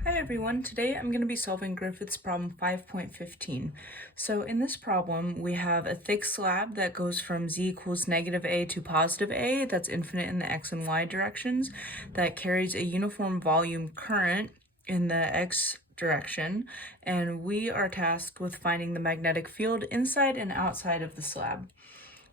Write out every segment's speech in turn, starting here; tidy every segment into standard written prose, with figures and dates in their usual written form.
Hi everyone, today I'm going to be solving Griffiths problem 5.15. So in this problem we have a thick slab that goes from z equals negative a to positive a, that's infinite in the x and y directions, that carries a uniform volume current in the x direction, and we are tasked with finding the magnetic field inside and outside of the slab.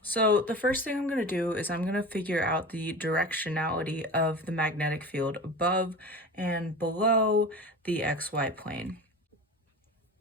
So the first thing I'm going to do is I'm going to figure out the directionality of the magnetic field above and below the xy plane.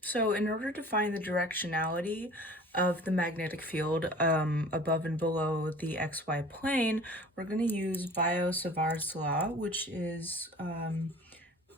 So in order to find the directionality of the magnetic field above and below the xy plane, we're going to use Biot-Savart's law, which is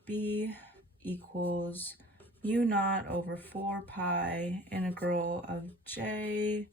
B equals mu naught over 4 pi integral of J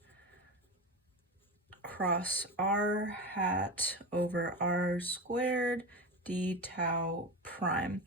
cross r hat over r squared d tau prime.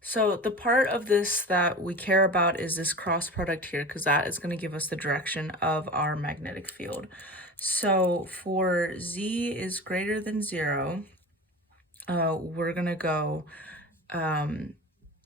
So the part of this that we care about is this cross product here, because that is going to give us the direction of our magnetic field. So for z is greater than 0, we're going to go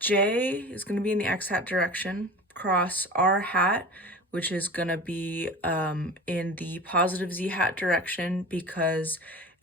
j is going to be in the x hat direction, cross r hat, which is going to be in the positive z hat direction because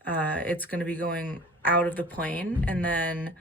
it's going to be going out of the plane, and then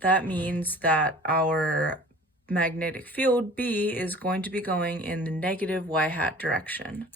that means that our magnetic field B is going to be going in the negative y hat direction.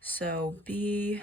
So B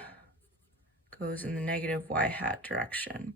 goes in the negative y hat direction.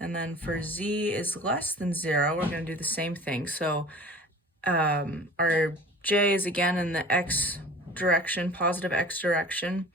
And then for z is less than 0, we're going to do the same thing. So our j is again in the x direction, positive x direction.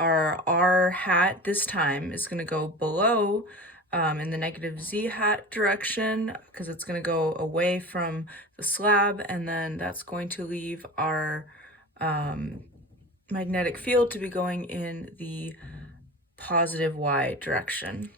Our r hat this time is going to go below in the negative z hat direction, because it's going to go away from the slab, and then that's going to leave our magnetic field to be going in the positive y direction.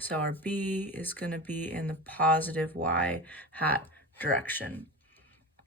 So our B is going to be in the positive y hat direction.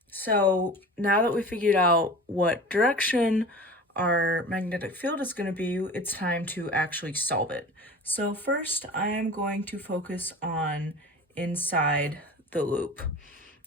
So now that we figured out what direction our magnetic field is going to be, it's time to actually solve it. So first I am going to focus on inside the loop.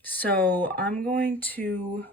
So I'm going to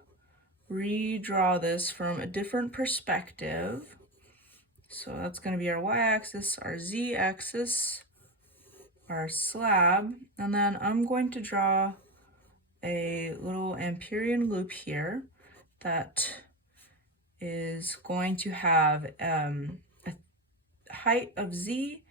redraw this from a different perspective. So that's going to be our y-axis, our z-axis, our slab, and then I'm going to draw a little Amperian loop here that is going to have a height of z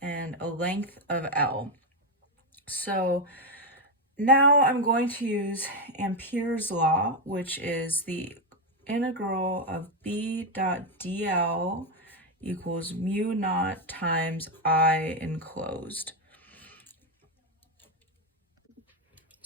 and a length of L. So now I'm going to use Ampere's law, which is the integral of B dot dl equals mu naught times I enclosed.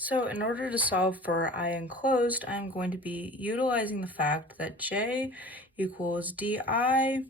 So in order to solve for I enclosed, I'm going to be utilizing the fact that J equals dI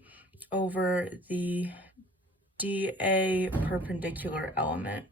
over the dA perpendicular element.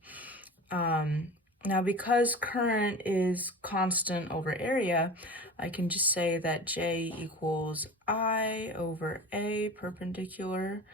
Now because current is constant over area, I can just say that J equals I over A perpendicular.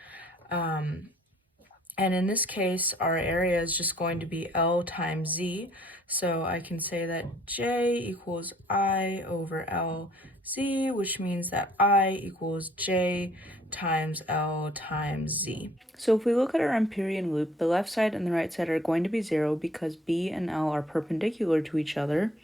And in this case, our area is just going to be L times Z. So I can say that J equals I over L Z, which means that I equals J times L times Z. So if we look at our Amperian loop, the left side and the right side are going to be 0 because B and L are perpendicular to each other.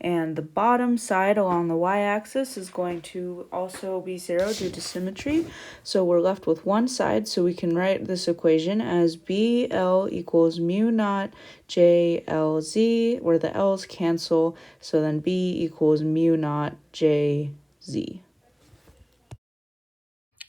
And the bottom side along the y-axis is going to also be 0 due to symmetry. So we're left with one side, so we can write this equation as BL equals mu naught JLZ, where the L's cancel, so then B equals mu naught JZ.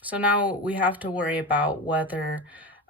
So now we have to worry about whether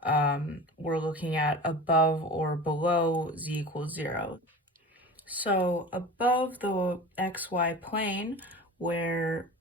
we're looking at above or below z equals 0. So above the xy plane, where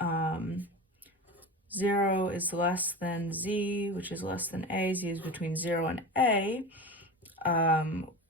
0 is less than z, which is less than a, z is between 0 and a,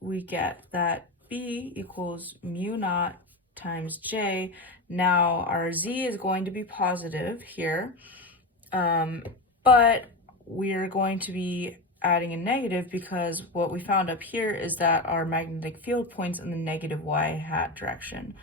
we get that b equals mu naught times j. Now our z is going to be positive here, but we're going to be adding a negative because what we found up here is that our magnetic field points in the negative y hat direction.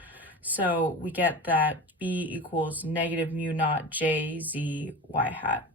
So we get that B equals negative mu naught J Z y hat.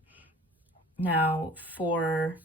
Now for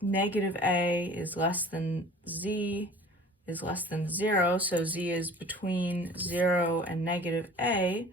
negative A is less than Z is less than 0, so Z is between 0 and negative A,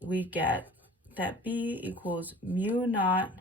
we get that B equals mu naught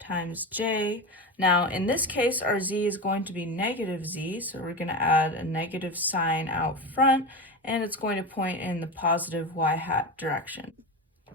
times J. Now in this case our Z is going to be negative Z, so we're going to add a negative sign out front and it's going to point in the positive y hat direction.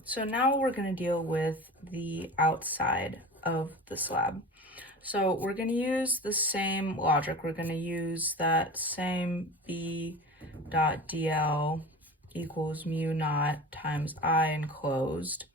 So now we're going to deal with the outside of the slab. So we're going to use the same logic. We're going to use that same B dot dl equals mu naught times I enclosed.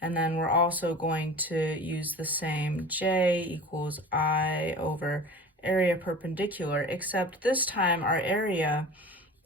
And then we're also going to use the same J equals I over area perpendicular, except this time our area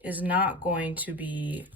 is not going to be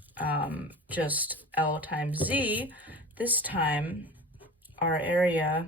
just L times Z. This time our area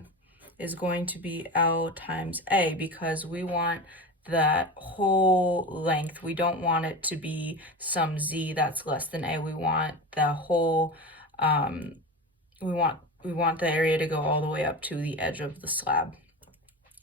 is going to be L times A because we want that whole length. We don't want it to be some Z that's less than A. We want the whole, we want the area to go all the way up to the edge of the slab.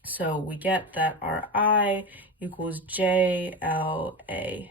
So we get that our I equals JLA.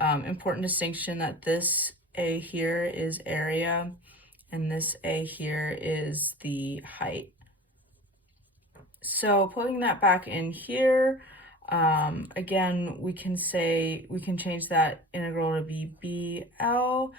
Important distinction that this A here is area and this A here is the height. So plugging that back in here, again, we can change that integral to be BL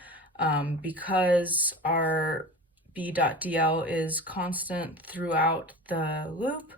because our B dot DL is constant throughout the loop.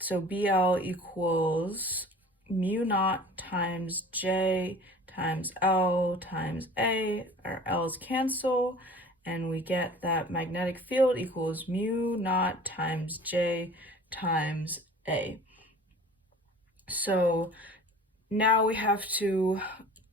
So BL equals mu naught times J times L times A, our L's cancel, and we get that magnetic field equals mu naught times J times A. So now we have to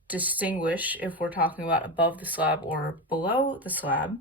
distinguish if we're talking about above the slab or below the slab.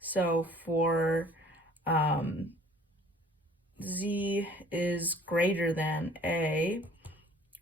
So for Z is greater than A,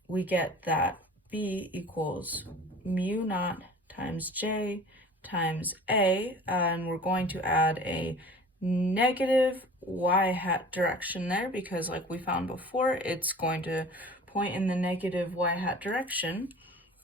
we get that B equals mu naught times J times A, and we're going to add a negative y hat direction there because like we found before, it's going to point in the negative y hat direction.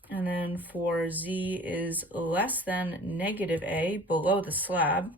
And then for Z is less than negative A below the slab,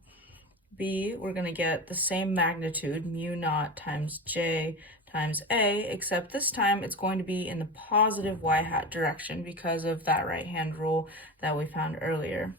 B, we're going to get the same magnitude, mu naught times J times A, except this time it's going to be in the positive y hat direction because of that right-hand rule that we found earlier.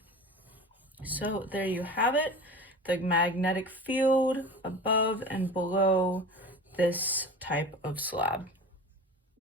So there you have it, the magnetic field above and below this type of slab.